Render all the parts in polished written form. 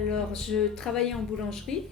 Alors, je travaillais en boulangerie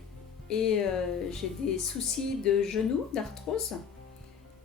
et j'ai des soucis de genoux, d'arthrose.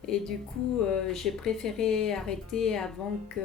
Et du coup, j'ai préféré arrêter avant que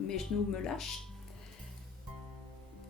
mes genoux me lâchent.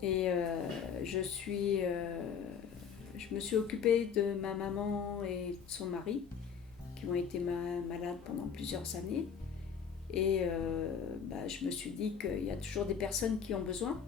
Et je me suis occupée de ma maman et de son mari, qui ont été malades pendant plusieurs années. Et je me suis dit qu'il y a toujours des personnes qui ont besoin.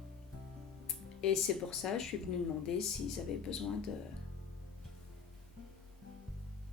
Et c'est pour ça que je suis venue demander s'ils avaient besoin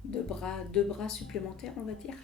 de bras supplémentaires, on va dire.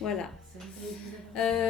Voilà.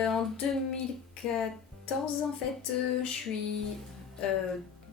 En 2014, en fait, je suis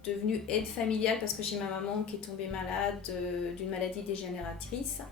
devenue aide familiale parce que j'ai ma maman qui est tombée malade d'une maladie dégénératrice.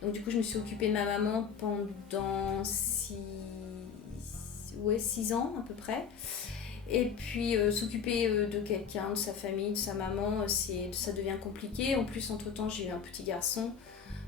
Donc du coup, je me suis occupée de ma maman pendant 6 ans à peu près. Et puis s'occuper de quelqu'un, de sa famille, de sa maman, ça devient compliqué. En plus, entre-temps, j'ai eu un petit garçon.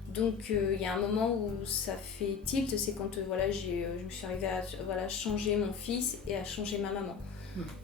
Donc il y a un moment où ça fait tilt, c'est quand je me suis arrivée à changer mon fils et à changer ma maman.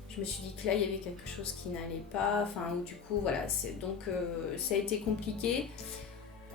Je me suis dit que là, il y avait quelque chose qui n'allait pas. Enfin, du coup, voilà. Donc ça a été compliqué.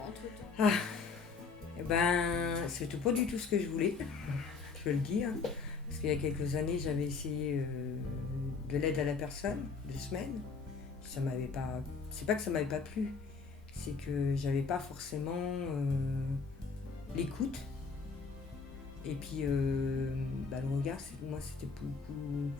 Entre-temps. C'était pas du tout ce que je voulais, je peux le dire. Parce qu'il y a quelques années, j'avais essayé de l'aide à la personne, 2 semaines. Ça m'avait pas... C'est pas que ça m'avait pas plu, c'est que j'avais pas forcément l'écoute. Et puis le regard, moi c'était beaucoup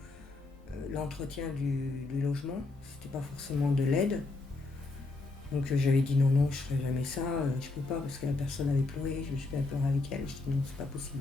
l'entretien du logement, c'était pas forcément de l'aide. Donc j'avais dit non, je ferai jamais ça, je peux pas parce que la personne avait pleuré, je me suis mis à pleurer avec elle, je dis non, c'est pas possible.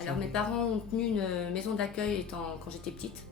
Alors mes parents ont tenu une maison d'accueil quand j'étais petite.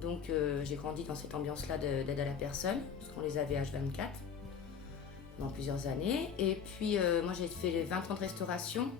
Donc j'ai grandi dans cette ambiance-là d'aide à la personne, parce qu'on les avait H24 pendant plusieurs années. Et puis moi j'ai fait les 20 ans de restauration.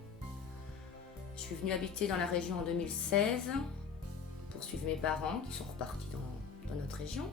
Je suis venue habiter dans la région en 2016 pour suivre mes parents qui sont repartis dans notre région.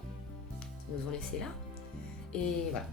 Ils nous ont laissés là. Et voilà.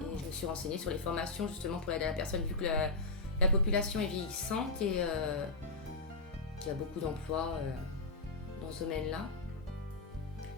Et je me suis renseignée sur les formations justement pour aider la personne, vu que la population est vieillissante et qu'il y a beaucoup d'emplois dans ce domaine-là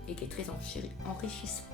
et qui est très enrichissant.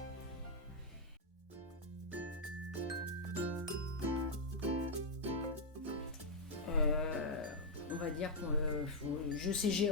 On va dire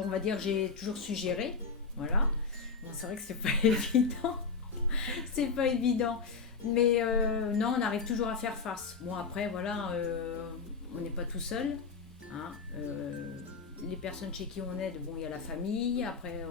on va dire j'ai toujours su gérer, voilà. Bon, c'est vrai que c'est pas évident. C'est pas évident. Mais non, on arrive toujours à faire face. Bon, après, voilà, on n'est pas tout seul. Hein. Les personnes chez qui on aide, bon, il y a la famille, après,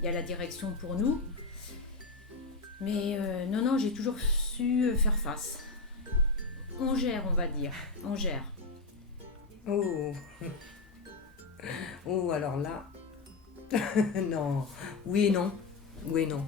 il y a la direction pour nous. Mais non, j'ai toujours su faire face. On gère, on va dire. On gère. Oh, alors là... non. Oui et non. Oui et non.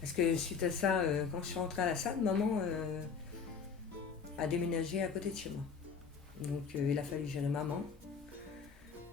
Parce que suite à ça, quand je suis rentrée à la salle, maman a déménagé à côté de chez moi. Donc il a fallu gérer maman,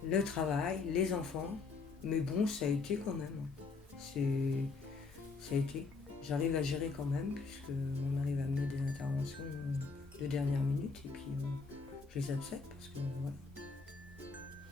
le travail, les enfants. Mais bon, ça a été quand même. Ça a été. J'arrive à gérer quand même, puisqu'on arrive à mener des interventions de dernière minute. Et puis je les accepte parce que voilà.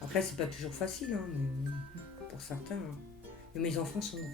Après, c'est pas toujours facile, hein, mais pour certains. Hein. Mais mes enfants sont grands.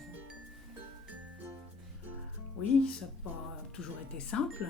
Oui, ça n'a pas toujours été simple.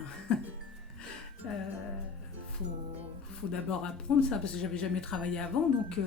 Faut d'abord apprendre ça, parce que j'avais jamais travaillé avant, donc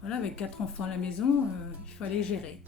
voilà, avec 4 enfants à la maison, il fallait gérer.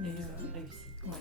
Mais réussi. Ouais.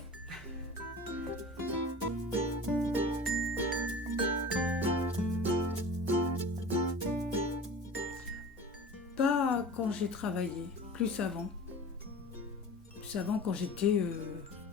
Pas quand j'ai travaillé, plus avant. Plus avant, quand j'étais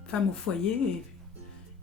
femme au foyer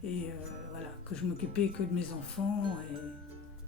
et voilà, que je m'occupais que de mes enfants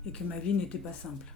et que ma vie n'était pas simple.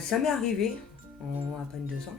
Ça m'est arrivé, en à peine 2 ans,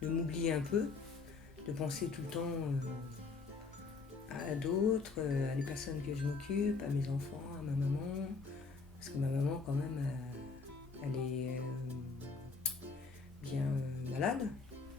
de m'oublier un peu, de penser tout le temps à d'autres, à les personnes que je m'occupe, à mes enfants, à ma maman. Parce que ma maman, quand même, elle est bien malade.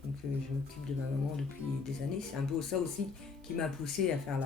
Donc je m'occupe de ma maman depuis des années. C'est un peu ça aussi qui m'a poussée à faire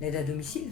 l'aide à domicile.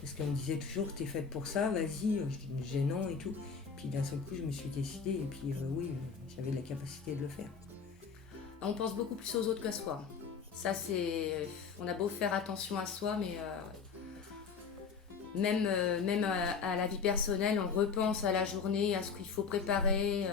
Parce qu'on me disait toujours, t'es faite pour ça, vas-y, gênant et tout. Puis d'un seul coup, je me suis décidée et puis oui, j'avais la capacité de le faire. On pense beaucoup plus aux autres qu'à soi. Ça, c'est... On a beau faire attention à soi, mais même à la vie personnelle, on repense à la journée, à ce qu'il faut préparer,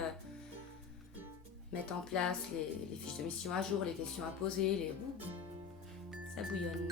mettre en place les fiches de mission à jour, les questions à poser, ça bouillonne.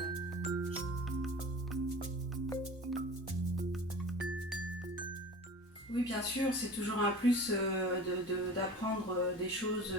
Oui, bien sûr, c'est toujours un plus d'apprendre des choses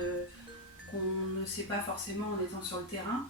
qu'on ne sait pas forcément en étant sur le terrain.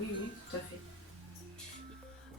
Oui, tout à fait.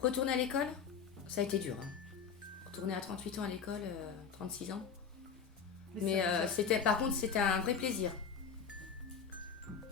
Retourner à l'école, ça a été dur. Retourner à 38 ans à l'école, 36 ans. Mais par contre, c'était un vrai plaisir.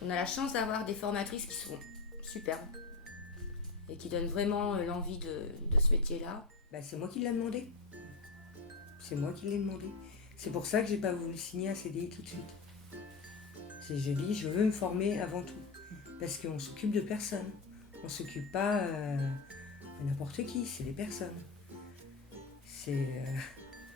On a la chance d'avoir des formatrices qui sont superbes et qui donnent vraiment l'envie de ce métier-là. Bah, c'est moi qui l'ai demandé. C'est moi qui l'ai demandé. C'est pour ça que j'ai pas voulu signer un CDI tout de suite. J'ai dit, je veux me former avant tout. Parce qu'on s'occupe de personnes. On s'occupe pas de n'importe qui, c'est les personnes. Et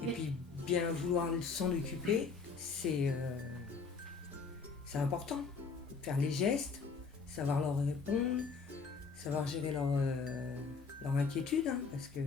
puis bien vouloir s'en occuper, c'est important. Faire les gestes, savoir leur répondre, savoir gérer leur inquiétude, hein, parce que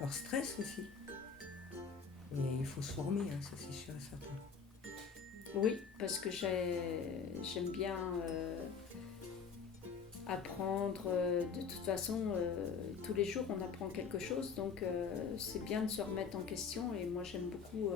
leur stress aussi. Et il faut se former, hein, ça c'est sûr et certain. Oui, parce que j'aime bien apprendre. De toute façon, tous les jours, on apprend quelque chose. Donc, c'est bien de se remettre en question. Et moi, j'aime beaucoup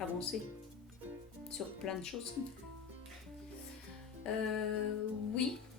avancer sur plein de choses.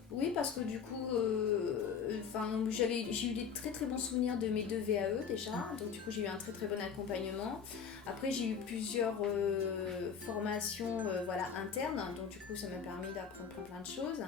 Oui, parce que du coup, j'ai eu des très très bons souvenirs de mes 2 VAE déjà, donc du coup j'ai eu un très très bon accompagnement. Après j'ai eu plusieurs formations internes, donc du coup ça m'a permis d'apprendre plein de choses.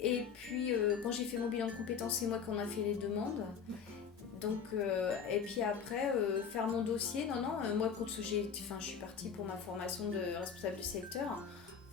Et puis quand j'ai fait mon bilan de compétences, c'est moi qui en a fait les demandes. Donc, et puis après, faire mon dossier, moi quand je suis partie pour ma formation de responsable du secteur.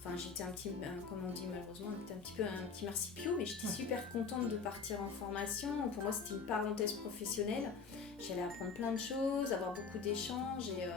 Enfin, j'étais un petit, comme on dit malheureusement, un petit marsipio, mais j'étais super contente de partir en formation. Pour moi, c'était une parenthèse professionnelle. J'allais apprendre plein de choses, avoir beaucoup d'échanges. Et,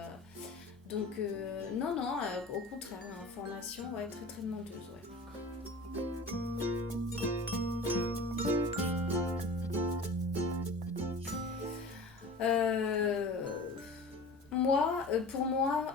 donc, au contraire, en formation, très très demandeuse. Pour moi,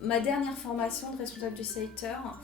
ma dernière formation de responsable du secteur,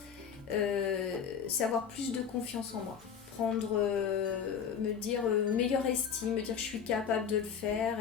c'est avoir plus de confiance en moi. Me dire meilleure estime, me dire que je suis capable de le faire.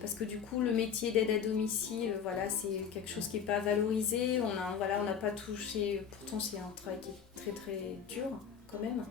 Parce que du coup, le métier d'aide à domicile, c'est quelque chose qui n'est pas valorisé. On n'a pas touché, pourtant c'est un travail qui est très très dur quand même.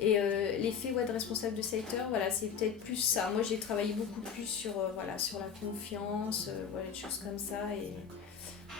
Et l'effet de responsable de secteur, c'est peut-être plus ça. Moi, j'ai travaillé beaucoup plus sur la confiance, des choses comme ça. Et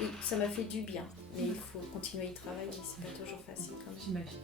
oui, ça m'a fait du bien. Mais il faut continuer à y travailler, c'est pas toujours facile quand même. J'imagine.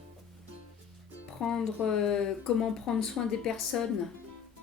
Comment prendre soin des personnes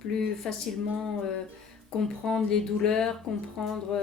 plus facilement, comprendre les douleurs, comprendre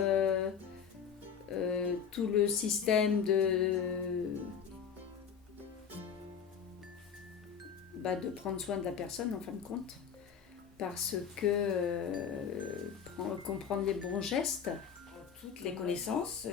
tout le système de prendre soin de la personne en fin de compte, parce que comprendre les bons gestes, toutes les connaissances,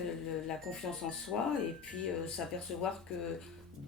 la confiance en soi, et puis s'apercevoir que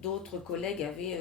d'autres collègues avaient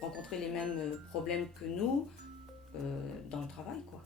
rencontré les mêmes problèmes que nous dans le travail, quoi.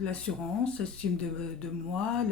L'assurance, l'estime de moi,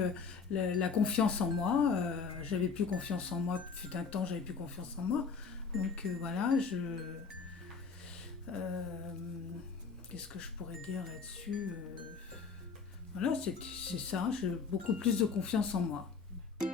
la confiance en moi. J'avais plus confiance en moi, fut un temps j'avais plus confiance en moi. Donc qu'est-ce que je pourrais dire là-dessus c'est ça, j'ai beaucoup plus de confiance en moi. Moi,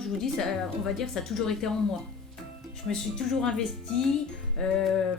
je vous dis, ça a toujours été en moi. Je me suis toujours investie, ça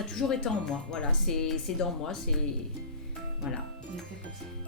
a toujours été en moi. Voilà, c'est dans moi, c'est... Voilà.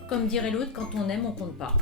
Comme dirait l'autre, quand on aime, on compte pas.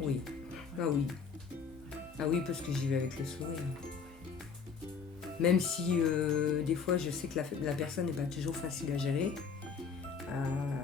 Oui. Ah oui. Ah oui, parce que j'y vais avec le sourire. Même si des fois je sais que la personne n'est pas toujours facile à gérer,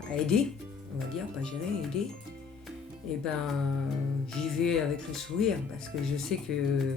à aider, on va dire, pas gérer, aider. Et j'y vais avec le sourire parce que je sais que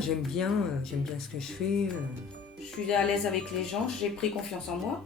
j'aime bien ce que je fais. Je suis à l'aise avec les gens, j'ai pris confiance en moi,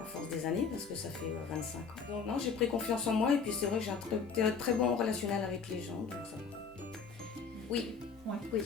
à force des années, parce que ça fait 25 ans. Donc non, j'ai pris confiance en moi et puis c'est vrai que j'ai un très bon relationnel avec les gens. Donc ça va. Oui, Ouais. oui.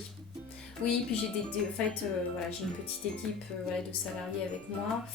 Oui, puis j'ai en fait, voilà, j'ai une petite équipe voilà, de salariés avec moi.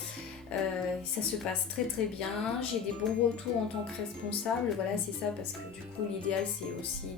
Ça se passe très très bien. J'ai des bons retours en tant que responsable. Voilà, c'est ça, parce que du coup, l'idéal, c'est aussi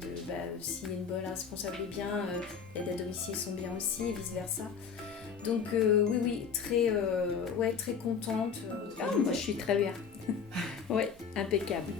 si une bonne responsable est bien, les aides à domicile sont bien aussi, et vice-versa. Donc oui, très contente. Moi, je suis très bien. Oui, impeccable.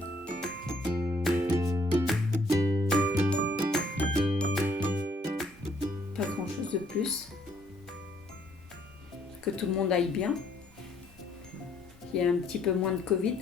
Pas grand-chose de plus. Que tout le monde aille bien. Qu'il y ait un petit peu moins de Covid.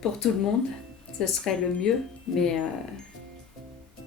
Pour tout le monde, ce serait le mieux. Mais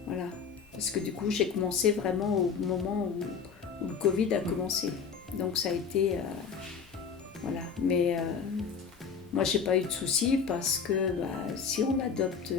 voilà. Parce que du coup, j'ai commencé vraiment au moment où le Covid a commencé. Donc ça a été... voilà. Mais moi, j'ai pas eu de soucis parce que si on adopte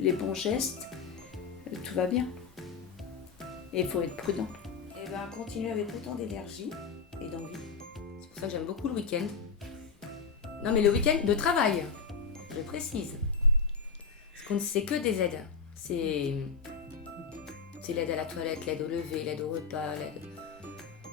les bons gestes, tout va bien. Et il faut être prudent. Et ben continuer avec autant d'énergie et d'envie. C'est pour ça que j'aime beaucoup le week-end. Non, mais le week-end de travail, je précise. Parce qu'on c'est que des aides. C'est l'aide à la toilette, l'aide au lever, l'aide au repas.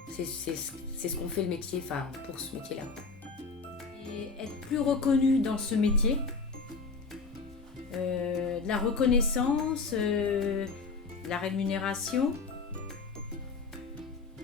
C'est ce qu'on fait le métier, enfin pour ce métier-là. Et être plus reconnu dans ce métier, de la reconnaissance, la rémunération,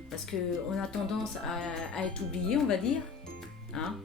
parce qu'on a tendance à être oublié, on va dire, hein.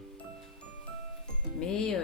Mais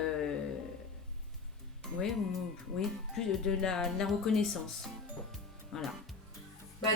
oui, plus de la reconnaissance, voilà.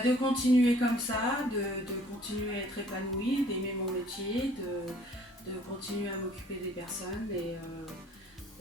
De continuer comme ça, de continuer à être épanouie, d'aimer mon métier, de continuer à m'occuper des personnes et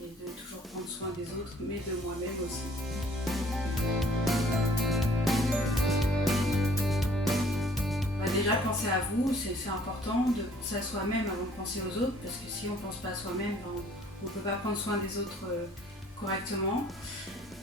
de toujours prendre soin des autres, mais de moi-même aussi. Déjà, penser à vous, c'est important de penser à soi-même avant de penser aux autres, parce que si on ne pense pas à soi-même, on ne peut pas prendre soin des autres correctement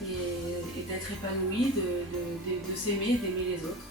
et d'être épanoui, de s'aimer, d'aimer les autres.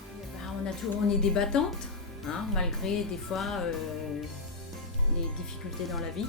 On est des battantes, hein, malgré des fois les difficultés dans la vie.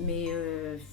Mais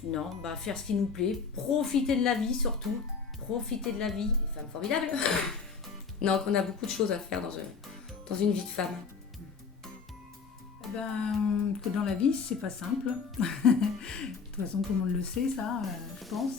non, faire ce qui nous plaît, profiter de la vie surtout, profiter de la vie. Une femme formidable. Non, qu'on a beaucoup de choses à faire dans une vie de femme. Que dans la vie, c'est pas simple. De toute façon, tout le monde le sait, ça, je pense.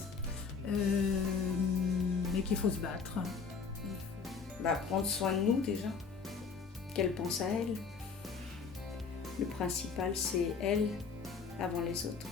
Mais qu'il faut se battre. Prendre soin de nous déjà. Qu'elle pense à elle. Le principal, c'est elle avant les autres.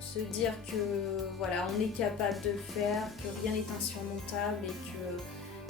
Se dire que voilà, on est capable de le faire, que rien n'est insurmontable et que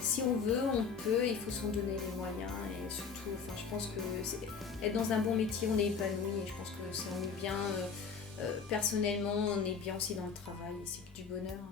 si on veut, on peut, il faut s'en donner les moyens et surtout, je pense que être dans un bon métier, on est épanoui et je pense que ça on est bien personnellement, on est bien aussi dans le travail et c'est que du bonheur.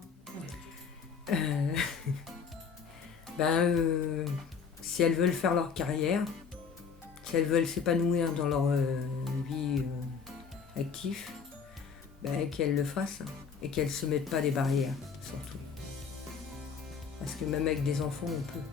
Si elles veulent faire leur carrière, si elles veulent s'épanouir dans leur vie active, qu'elles le fassent et qu'elles ne se mettent pas des barrières, surtout. Parce que même avec des enfants, on peut.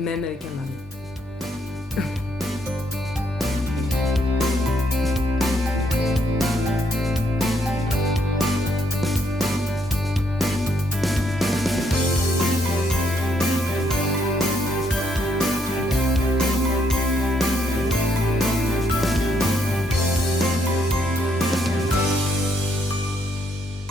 Même avec un mari.